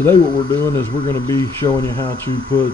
Today what we're doing is we're going to be showing you how to put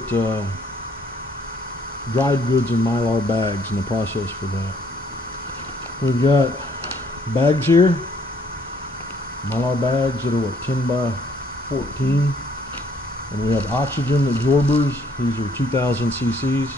dried goods in Mylar bags and the process for that. We've got bags here, Mylar bags that are 10 by 14, and we have oxygen absorbers. These are 2,000 cc's.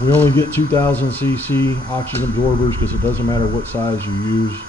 We only get 2,000 cc oxygen absorbers because it doesn't matter what size you use.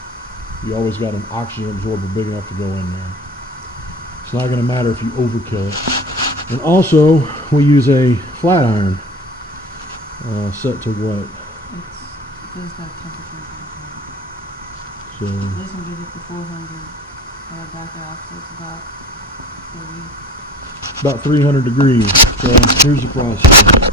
You always got an oxygen absorber big enough to go in there. It's not going to matter if you overkill it. And also, we use a flat iron set to what? It goes by temperature. So this one gives it to 400. Back off, so it's about 30. About 300 degrees. So here's the process.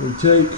We take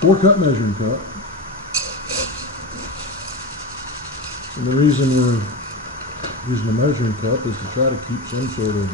four-cup measuring cup. And the reason we're using a measuring cup is to try to keep some sort of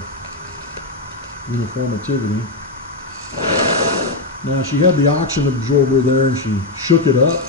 uniformity. Now she had the oxygen absorber there and she shook it up.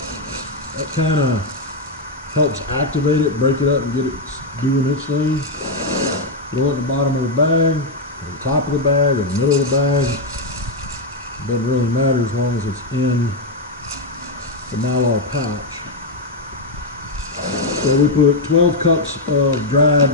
That kind of helps activate it, break it up and get it doing its thing. Go at the bottom of the bag, or the top of the bag, or the middle of the bag. It doesn't really matter as long as it's in the Mylar pouch. So we put 12 cups of dried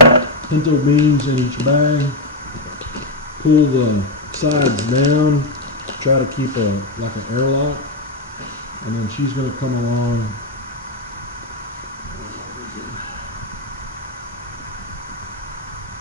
pinto beans in each bag. Pull the sides down, try to keep like an airlock, and then she's going to come along.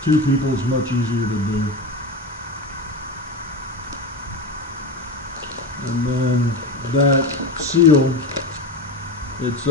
Two people is much easier to do. And then that seal, it's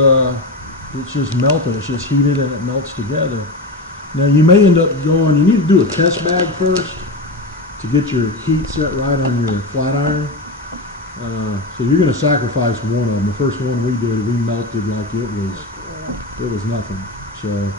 just melting, it's just heated and it melts together. Now you may end up going, you need to do a test bag first to get your heat set right on your flat iron. So you're going to sacrifice one of them. The first one we did, we melted like it was nothing. So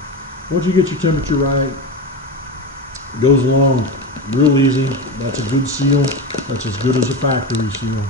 once you get your temperature right, it goes along real easy. That's a good seal. That's as good as a factory seal.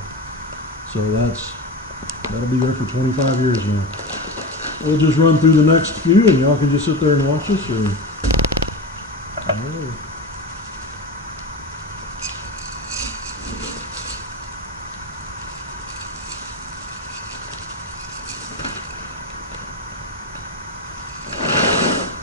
So that'll be there for 25 years now. We'll just run through the next few and y'all can just sit there and watch us.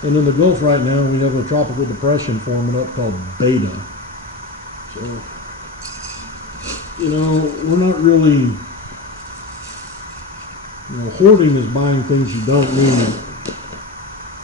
And in the Gulf right now, we have a tropical depression forming up called Beta. So, we're not really, hoarding is buying things you don't need.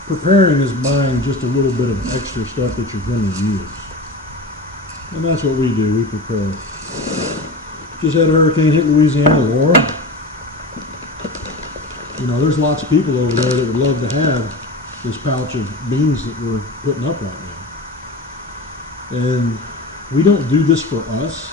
Preparing is buying just a little bit of extra stuff that you're going to use. And that's what we do, we prepare. Just had a hurricane hit Louisiana, Laura. There's lots of people over there that would love to have this pouch of beans that we're putting up right now. And we don't do this for us.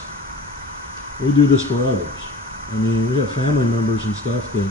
We do this for others. I mean, we have family members and stuff that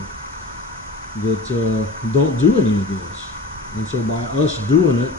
don't do any of this. And so by us doing it,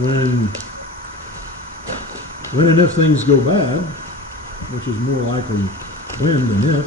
when and if things go bad, which is more likely when than if,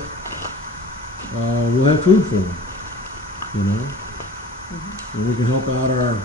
we'll have food for them, And we can help out our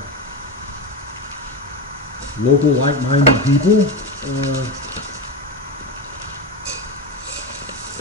local like-minded people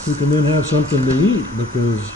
who can then have something to eat, because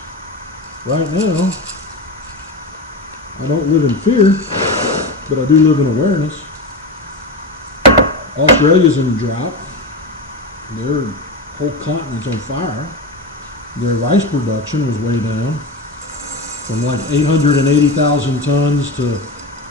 right now I don't live in fear, but I do live in awareness. Australia's in drought. Their whole continent's on fire. Their rice production was way down from like 880,000 tons to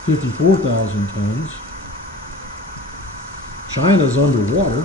54,000 tons. China's underwater,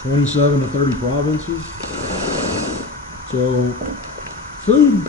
27 to 30 provinces. So food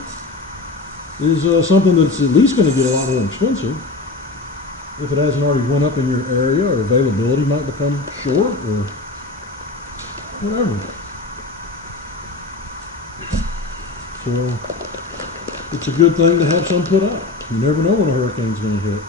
is something that's at least going to get a lot more expensive if it hasn't already went up in your area, or availability might become short, or whatever. So it's a good thing to have some put up. You never know when a hurricane's going to hit.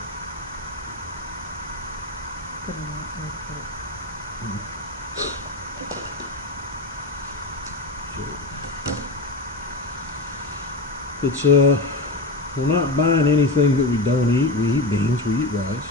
It's we're not buying anything that we don't eat. We eat beans, we eat rice.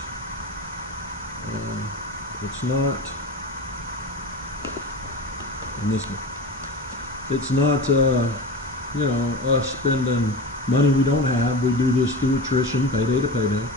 It's not, I missed it. It's not, you know, us spending money we don't have. We do this through attrition, payday to payday.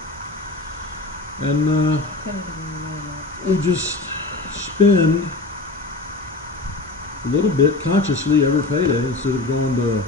And we just spend a little bit consciously every payday instead of going to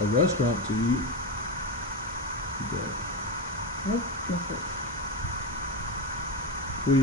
a restaurant to eat. Nope, miss it. We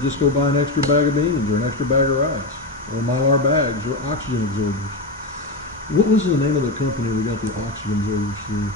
just go buy an extra bag of beans or an extra bag of rice or Mylar bags or oxygen absorbers. What was the name of the company we got the oxygen absorbers through?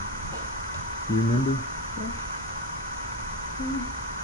Do you remember?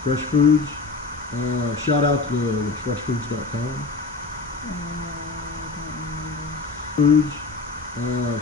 Fresh Foods. Shout out to freshfoods.com. Foods.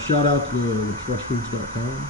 Shout out to freshfoods.com.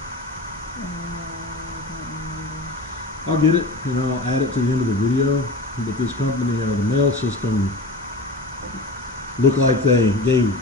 I'll get it, you know, I'll add it to the end of the video. But this company, the mail system, looked like they gave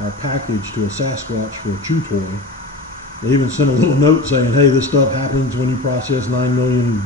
our package to a Sasquatch for a chew toy. They even sent a little note saying, hey, this stuff happens when you process 9 million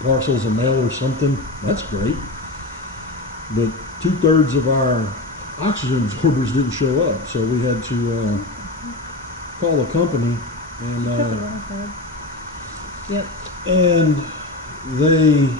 parcels of mail or something. That's great. But 2/3 of our oxygen absorbers didn't show up, so we had to call the company and Yep. and they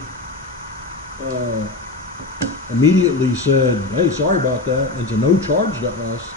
immediately said, hey, sorry about that, and to no charge to us,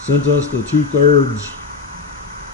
sent us the 2/3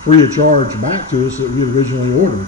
free of charge back to us that we originally ordered.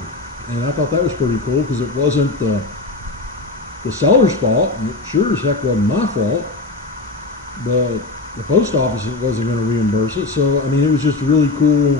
And I thought that was pretty cool because it wasn't the seller's fault, and it sure as heck wasn't my fault, but the post office wasn't going to reimburse it. So, I mean, it was just really cool.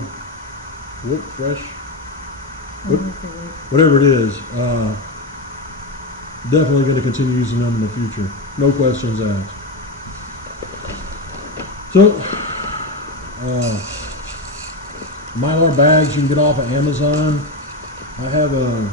What, fresh? Whatever it is, definitely going to continue using them in the future. No questions asked. So, Mylar bags you can get off of Amazon. I have a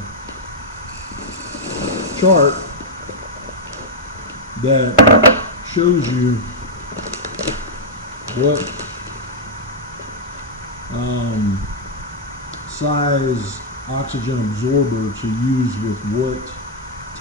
chart that shows you what size oxygen absorber to use with what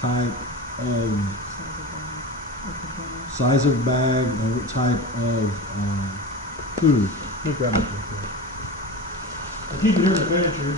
type of size of bag and what type of food. Let me grab it real quick. I keep it here in the pantry.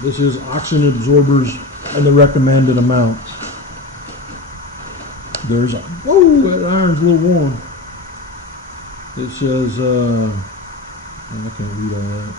This is oxygen absorbers and the recommended amount. There's a, whoa, that iron's a little warm. It says, I can't read all that.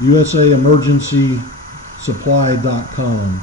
USAemergencysupply.com.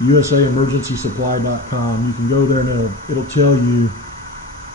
USAemergencysupply.com. You can go there and it'll tell you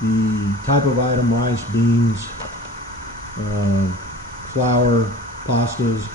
the type of item, rice, beans, flour, pastas,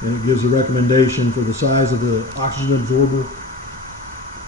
and it gives a recommendation for the size of the oxygen absorber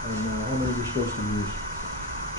and how many you're supposed to use.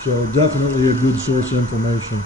So definitely a good source of information.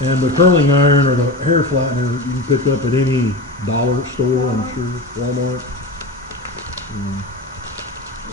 And the curling iron or the hair flattener you can pick up at any dollar store, I'm sure, Walmart.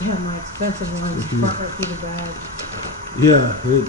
Yeah, my expensive ones front right through the bag. Yeah, it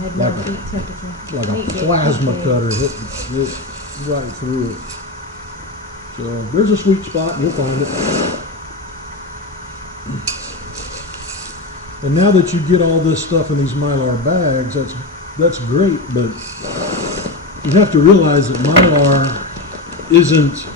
had like no heat temperature. like a plasma cutter hitting it right through it. So there's a sweet spot, and you'll find it. And now that you get all this stuff in these Mylar bags, that's great, but you have to realize that Mylar isn't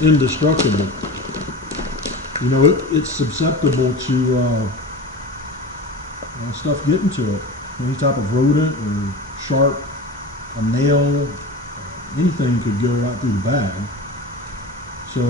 indestructible. You know, it's susceptible to stuff getting to it. Any type of rodent or sharp, a nail, anything could go right through the bag. So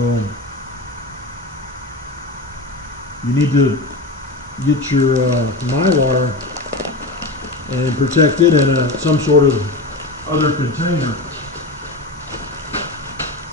you need to get your Mylar and protect it in some sort of other container.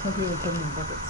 Some people put them in buckets.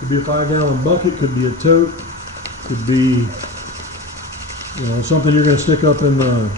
Could be a 5-gallon bucket, could be a tote, could be You know, something you're going to stick up in the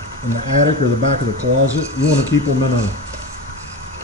attic or the back of the closet. You want to keep them in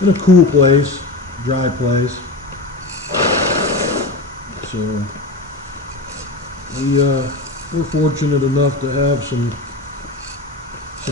a cool place, dry place. So we're fortunate enough to have some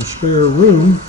spare room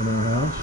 in our house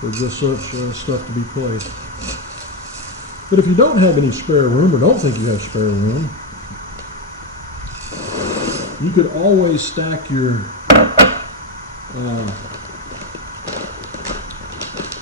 for just such stuff to be placed. But if you don't have any spare room or don't think you have spare room, you could always stack your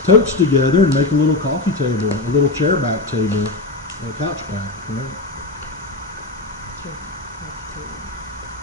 totes together and make a little coffee table, a little chair back table, a couch back, right?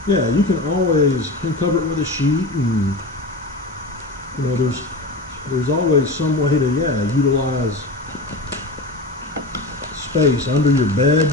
Yeah, you can always cover it with a sheet, and you know there's always some way to utilize space under your bed,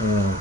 And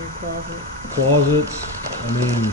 your closet. closets. I mean,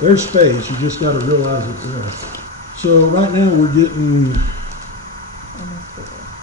there's space. You just got to realize it's there. So right now we're getting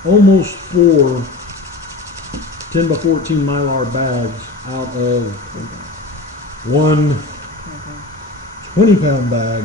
almost 4 10 by 14 Mylar bags out of one 20-pound bag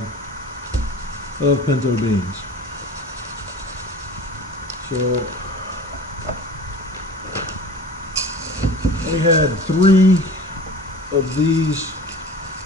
of pinto beans. So we had 3 of these,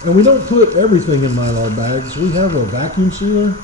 and we don't put everything in Mylar bags. We have a vacuum sealer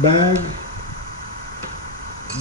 bag,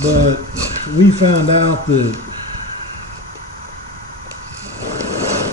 but we found out that,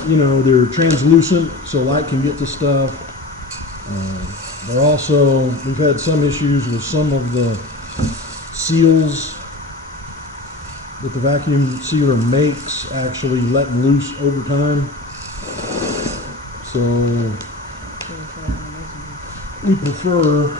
you know, they're translucent, so light can get to stuff. They're also, we've had some issues with some of the seals that the vacuum sealer makes actually letting loose over time. So we prefer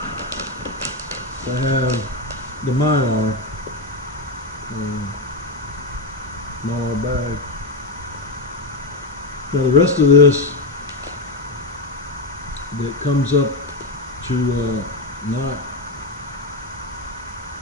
to have the Mylar bag. Now the rest of this that comes up to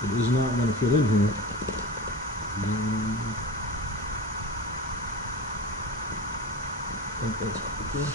it is not going to fit in here. I think that's okay.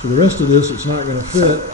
So the rest of this, it's not going to fit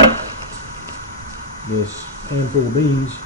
this handful of beans.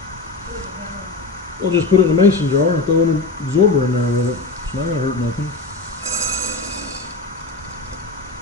We'll just put it in a mason jar and throw an absorber in there with it. It's not going to hurt nothing.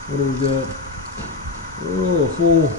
What do we got? Oh, a full.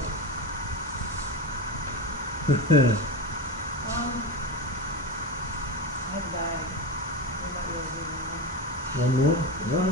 I have a bag. We might be able to do One more? Yeah.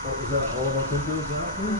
What was that? All of our pintos out there?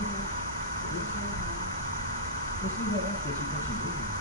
Let's see what else we can put some beans.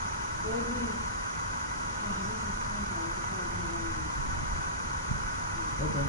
Okay.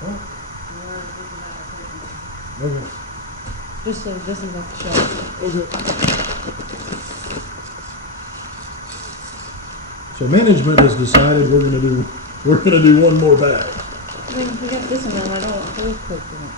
Huh? Okay. Just so this is off the shelf. Okay. So management has decided we're gonna do one more bag. I mean, we got this one, I don't want food cooked in it.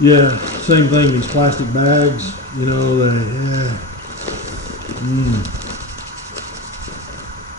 Yeah, same thing. These plastic bags, you know,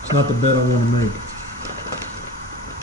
it's not the bet I want to make.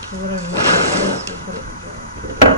So whatever you want, we'll put it in the jar.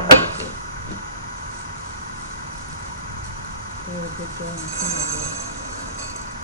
They have a good jar in the front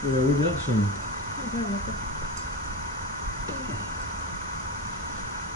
Yeah, we got some.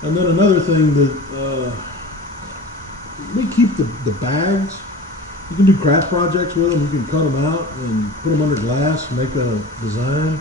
And then another thing that we keep the bags. You can do craft projects with them. You can cut them out and put them under glass, make a design.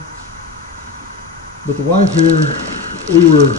But the wife here, we were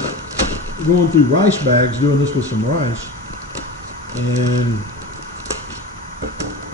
going through rice bags, doing this with some rice, and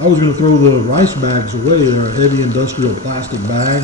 I was going to throw the rice bags away. They're a heavy industrial plastic bag.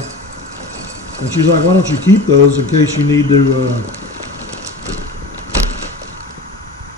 And she's like, why don't you keep those in case you need to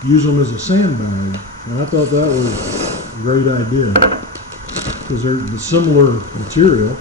use them as a sandbag? And I thought that was a great idea because they're the similar material,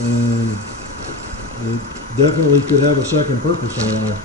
and it definitely could have a second purpose in our life.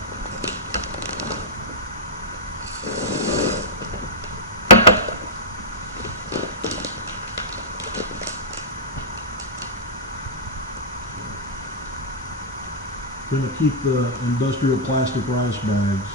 Gonna keep the industrial plastic rice bags.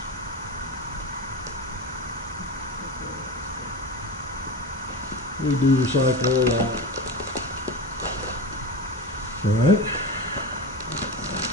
We do recycle a lot. Alright.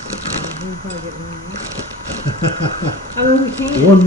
We can probably get one more. I mean, we can. One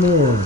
more.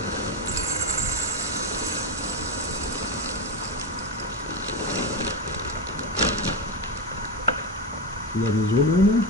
You got his order in there?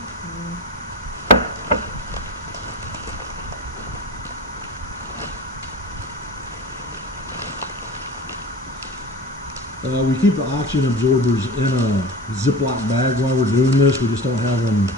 We keep the oxygen absorbers in a Ziploc bag while we're doing this. We just don't have them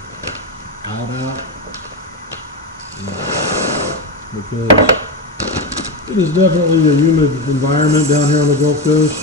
out. Because it is definitely a humid environment down here on the Gulf Coast.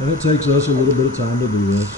And it takes us a little bit of time to do this.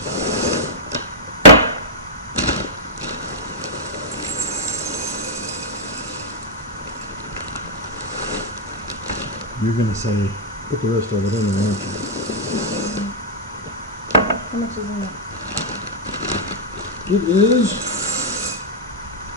You're going to say, put the rest of it in there, aren't you? How much is in it? It is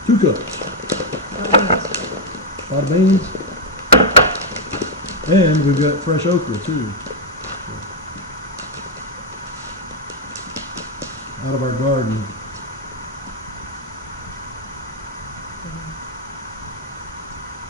2 cups. A lot of beans. And we've got fresh okra too. Out of our garden.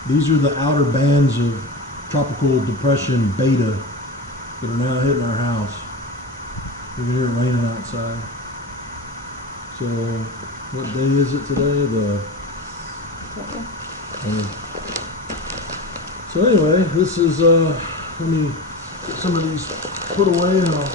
These are the outer bands of tropical depression beta that are now hitting our house. You can hear it raining outside. So, what day is it today? So anyway, this is, let me get some of these put away and I'll...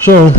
So,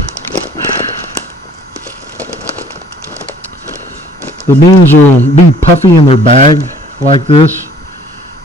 the beans will be puffy in their bag like this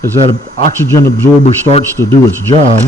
as that oxygen absorber starts to do its job.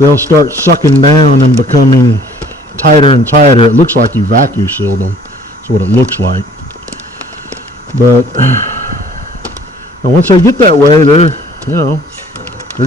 They'll start sucking down and becoming tighter and tighter. It looks like you vacuum sealed them. That's what it looks like. But and once they get that way, they're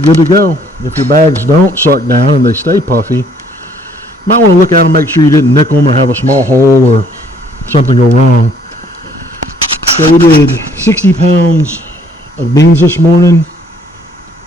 good to go. If your bags don't suck down and they stay puffy, you might want to look at them, make sure you didn't nick them or have a small hole or something go wrong. So we did 60 pounds of beans this morning.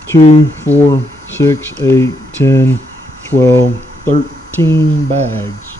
2, 4, 6, 8, 10, 12, 13 bags.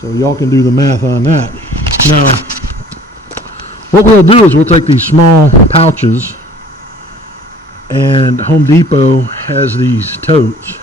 So y'all can do the math on that. Now, what we'll do is we'll take these small pouches, and Home Depot has these totes.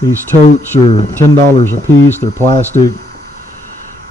These totes are $10 a piece. They're plastic.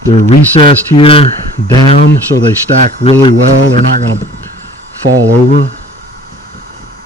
They're recessed here down so they stack really well. They're not going to fall over.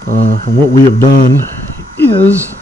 And what we have done is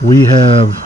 we have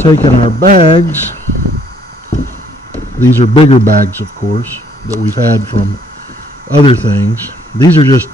taken our bags. These are bigger bags, of course, that we've had from other things. These are just,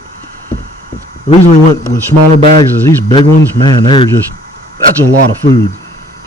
the reason we went with smaller bags is these big ones, man, that's a lot of food.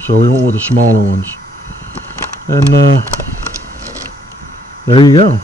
So we went with the smaller ones. And there you go.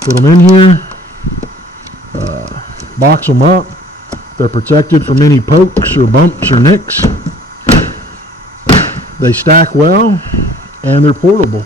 Put them in here. Box them up. They're protected from any pokes or bumps or nicks. They stack well, and they're portable.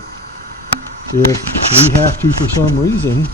If we have to, for some reason,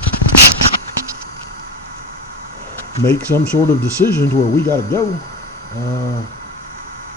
make some sort of decision to where we got to go,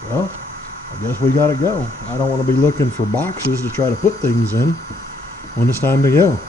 well, I guess we got to go. I don't want to be looking for boxes to try to put things in when it's time to go.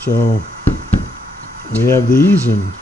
So we have these, and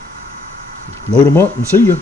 load them up and see you.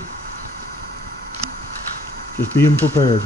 Just being prepared.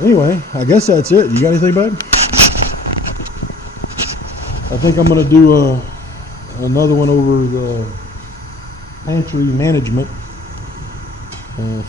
Anyway, I guess that's it. You got anything, bud? I think I'm going to do another one over the pantry management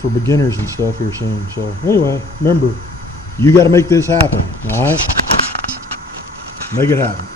for beginners and stuff here soon. So anyway, remember, you got to make this happen. All right, make it happen.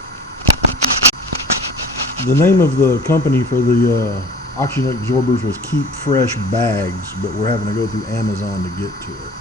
The name of the company for the oxygen absorbers was Keep Fresh Bags, but we're having to go through Amazon to get to it.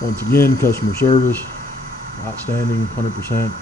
Once again, customer service, outstanding, 100%.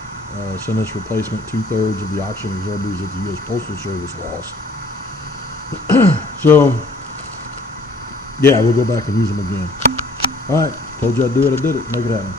Sent us replacement 2/3 of the oxygen absorbers that the U.S. Postal Service lost. So, yeah, we'll go back and use them again. All right, told you I'd do it, I did it, make it happen.